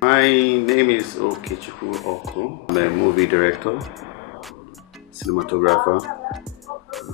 My name is Okechukwu Oku. I'm a movie director, cinematographer,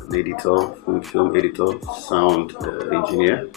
an editor, film editor, sound engineer.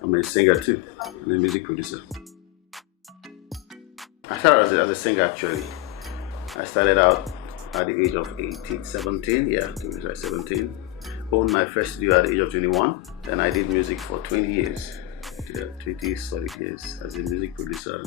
I'm a singer too, and a music producer. I started as a singer actually. I started out at the age of 18, 17, yeah, to be like 17. Owned my first studio at the age of 21. Then I did music for 20 years. Yeah, 20 solid years as a music producer.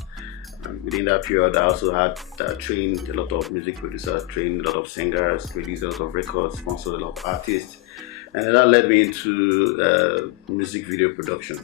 And within that period, I also had trained a lot of music producers, trained a lot of singers, released a lot of records, sponsored a lot of artists. And that led me into music video production.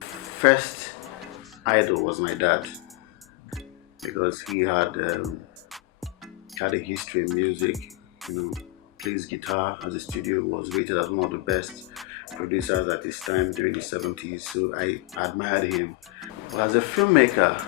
First idol was my dad, because he had a history in music, plays guitar at the studio, was rated as one of the best producers at his time during the 70s, so I admired him. But as a filmmaker,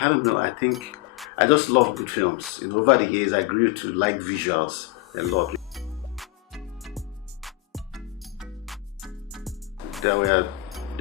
I don't know, I think I just love good films. Over the years I grew to like visuals a lot. There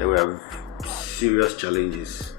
were serious challenges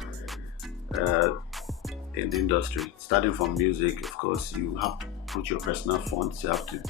in the industry. Starting from music, of course, you have to put your personal funds, you have to,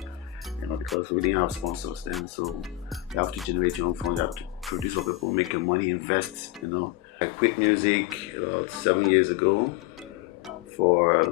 because we didn't have sponsors then, so you have to generate your own funds, you have to produce for people, make your money, invest, I quit music about 7 years ago for,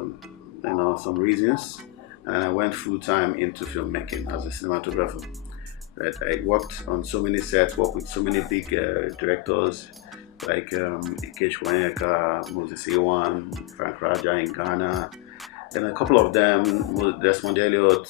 some reasons, and I went full-time into filmmaking as a cinematographer. Right? I worked on so many sets, worked with so many big directors, like Okechukwu Oku, Moses Ewan, Frank Raja in Ghana, and a couple of them, Desmond Elliott,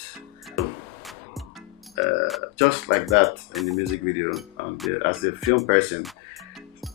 just like that in the music video. And as a film person,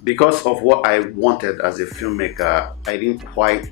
because of what I wanted as a filmmaker, I didn't quite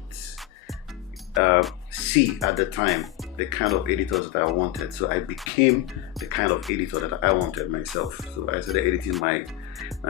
see at the time the kind of editors that I wanted, so I became the kind of editor that I wanted myself. So I started editing my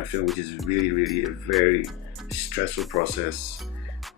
film, which is really a very stressful process.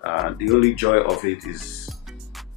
The only joy of it is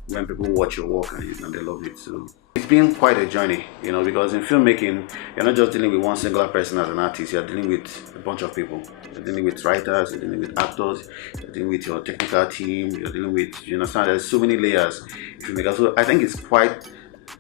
when people watch your work and they love it. So it's been quite a journey, because in filmmaking, you're not just dealing with one singular person as an artist, you're dealing with a bunch of people. You're dealing with writers, you're dealing with actors, you're dealing with your technical team, you're dealing with, there's so many layers in filmmaking. So I think it's quite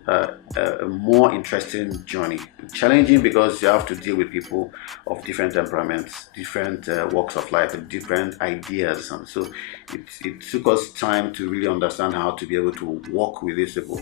a more interesting journey. Challenging because you have to deal with people of different temperaments, different walks of life, and different ideas. And so it took us time to really understand how to be able to work with these people,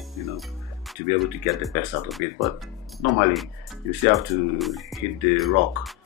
to be able to get the best out of it. But normally, you still have to hit the rock.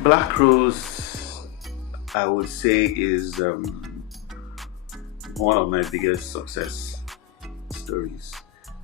Black Rose, I would say, is one of my biggest success stories,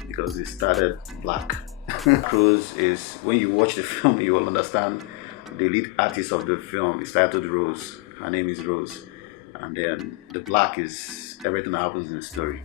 because it started black. Black Rose is, when you watch the film, you will understand the lead artist of the film is titled Rose. Her name is Rose. And then the black is everything that happens in the story.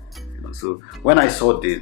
So when I saw the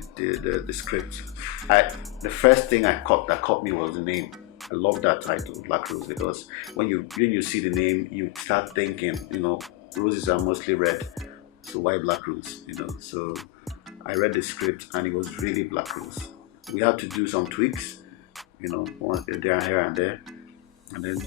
script, the first thing that caught me was the name. I love that title, Black Rose, because when you see the name, you start thinking, roses are mostly red, so why Black Rose? So I read the script and it was really Black Rose. We had to do some tweaks, there, here and there, and then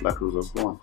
Black Rose was born.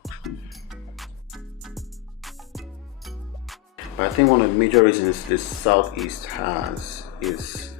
But I think one of the major reasons the Southeast has is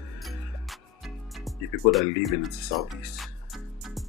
the people that live in the Southeast.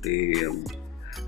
They,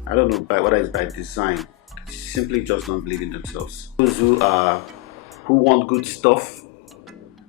I don't know whether it's by design, simply just don't believe in themselves. Those who want good stuff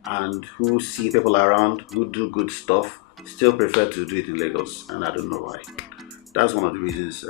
and who see people around who do good stuff still prefer to do it in Lagos, and I don't know why. That's one of the reasons.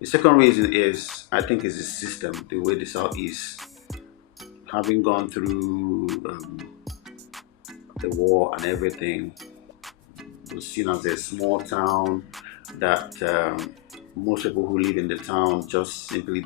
The second reason is, I think, is the system, the way the Southeast, having gone through the war and everything, was seen as a small town that most people who live in the town just simply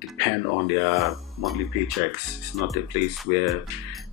depend on their monthly paychecks. It's not a place where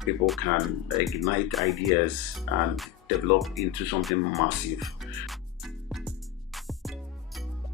people can ignite ideas and develop into something massive.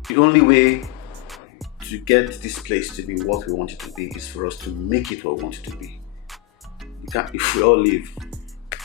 The only way to get this place to be what we want it to be is for us to make it what we want it to be. If we all leave,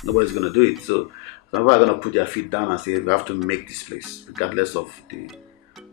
nobody's going to do it. So some people are going to put their feet down and say we have to make this place, regardless of the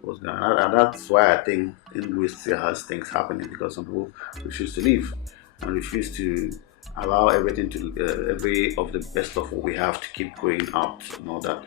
what's going on. And that's why I think Enugu still has things happening, because some people refuse to leave and refuse to allow everything to every of the best of what we have to keep going out and all that.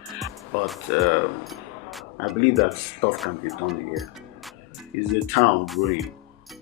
But I believe that stuff can be done here. It's a town growing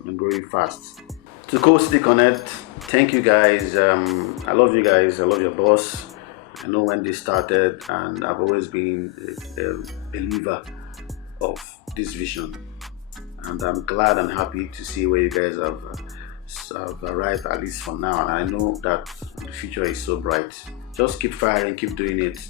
and growing fast. To Coast City Connect, thank you guys. I love you guys. I love your boss. I know when they started, and I've always been a believer of this vision. And I'm glad and happy to see where you guys have arrived, at least for now. And I know that the future is so bright. Just keep firing, keep doing it.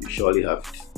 You surely have it.